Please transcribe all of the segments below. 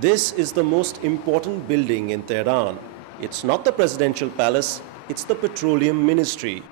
This is the most important building in Tehran. It's not the presidential palace, it's the petroleum ministry.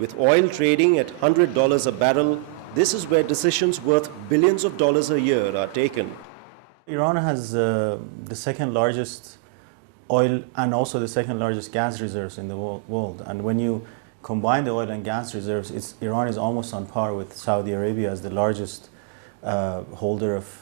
With oil trading at $100 a barrel, this is where decisions worth billions of dollars a year are taken. Iran has the second largest oil and also the second largest gas reserves in the world. And when you combine the oil and gas reserves, Iran is almost on par with Saudi Arabia as the largest holder of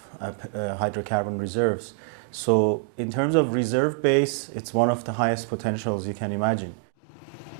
hydrocarbon reserves. So in terms of reserve base, it's one of the highest potentials you can imagine.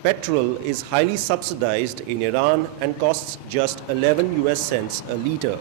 Petrol is highly subsidized in Iran and costs just 11 US cents a litre.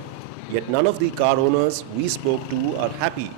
Yet none of the car owners we spoke to are happy.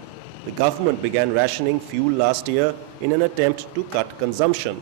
The government began rationing fuel last year in an attempt to cut consumption.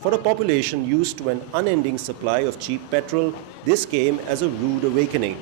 For a population used to an unending supply of cheap petrol, this came as a rude awakening.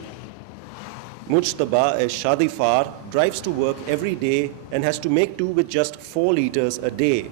Mujtaba Shadifar drives to work every day and has to make do with just 4 litres a day.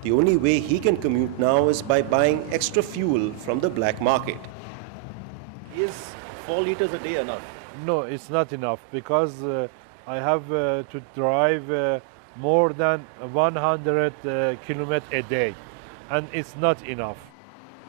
The only way he can commute now is by buying extra fuel from the black market. Is 4 litres a day enough? No, it's not enough because I have to drive more than 100 kilometers a day, and it's not enough.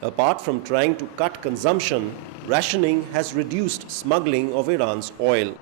Apart from trying to cut consumption, rationing has reduced smuggling of Iran's oil.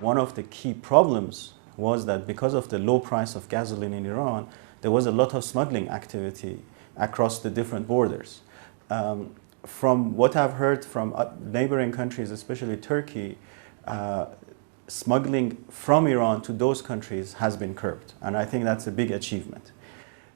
One of the key problems was that because of the low price of gasoline in Iran, there was a lot of smuggling activity across the different borders. From what I've heard from neighboring countries, especially Turkey, smuggling from Iran to those countries has been curbed, and I think that's a big achievement.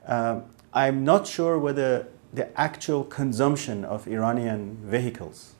I'm not sure whether the actual consumption of Iranian vehicles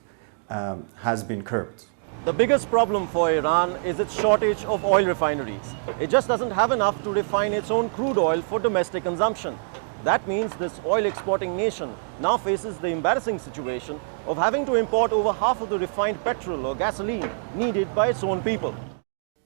has been curbed. The biggest problem for Iran is its shortage of oil refineries. It just doesn't have enough to refine its own crude oil for domestic consumption. That means this oil exporting nation now faces the embarrassing situation of having to import over half of the refined petrol or gasoline needed by its own people.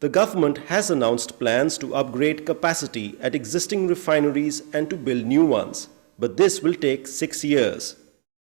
The government has announced plans to upgrade capacity at existing refineries and to build new ones, but this will take 6 years.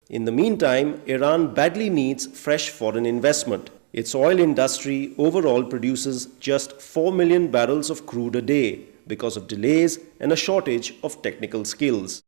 In the meantime, Iran badly needs fresh foreign investment. Its oil industry overall produces just 4 million barrels of crude a day because of delays and a shortage of technical skills.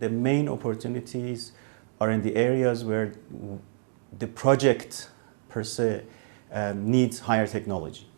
The main opportunities are in the areas where the project per se needs higher technology.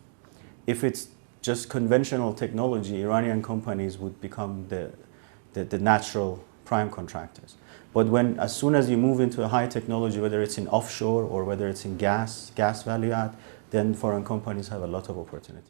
If it's just conventional technology, Iranian companies would become the natural prime contractors. But as soon as you move into a high technology, whether it's in offshore or whether it's in gas value add, then foreign companies have a lot of opportunities.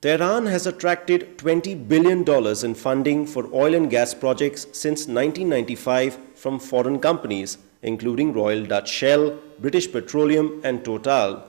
Tehran has attracted $20 billion in funding for oil and gas projects since 1995 from foreign companies, including Royal Dutch Shell, British Petroleum and Total.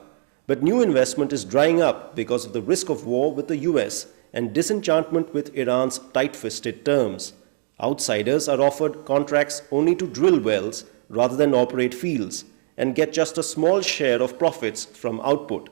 But new investment is drying up because of the risk of war with the US and disenchantment with Iran's tight-fisted terms. Outsiders are offered contracts only to drill wells rather than operate fields and get just a small share of profits from output.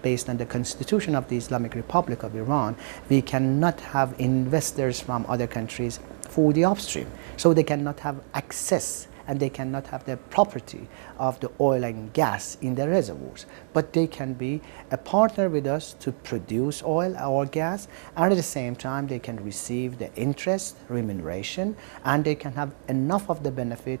Based on the constitution of the Islamic Republic of Iran, we cannot have investors from other countries for the upstream. So they cannot have access and they cannot have the property of the oil and gas in the reservoirs. But they can be a partner with us to produce oil or gas, and at the same time they can receive the interest, remuneration, and they can have enough of the benefit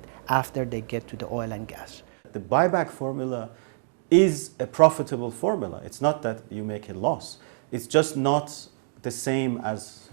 after they get to the oil and gas. The buyback formula is a profitable formula. It's not that you make a loss. It's just not the same as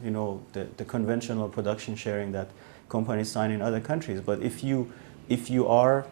the conventional production sharing that companies sign in other countries. But if you are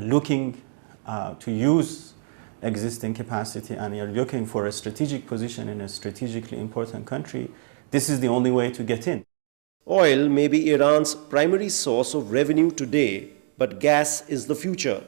looking to use existing capacity and you're looking for a strategic position in a strategically important country, this is the only way to get in. Oil may be Iran's primary source of revenue today, but gas is the future.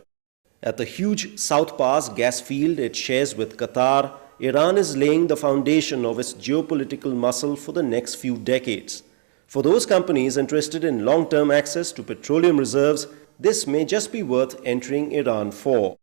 At the huge South Pass gas field it shares with Qatar, Iran is laying the foundation of its geopolitical muscle for the next few decades. For those companies interested in long-term access to petroleum reserves, this may just be worth entering Iran for.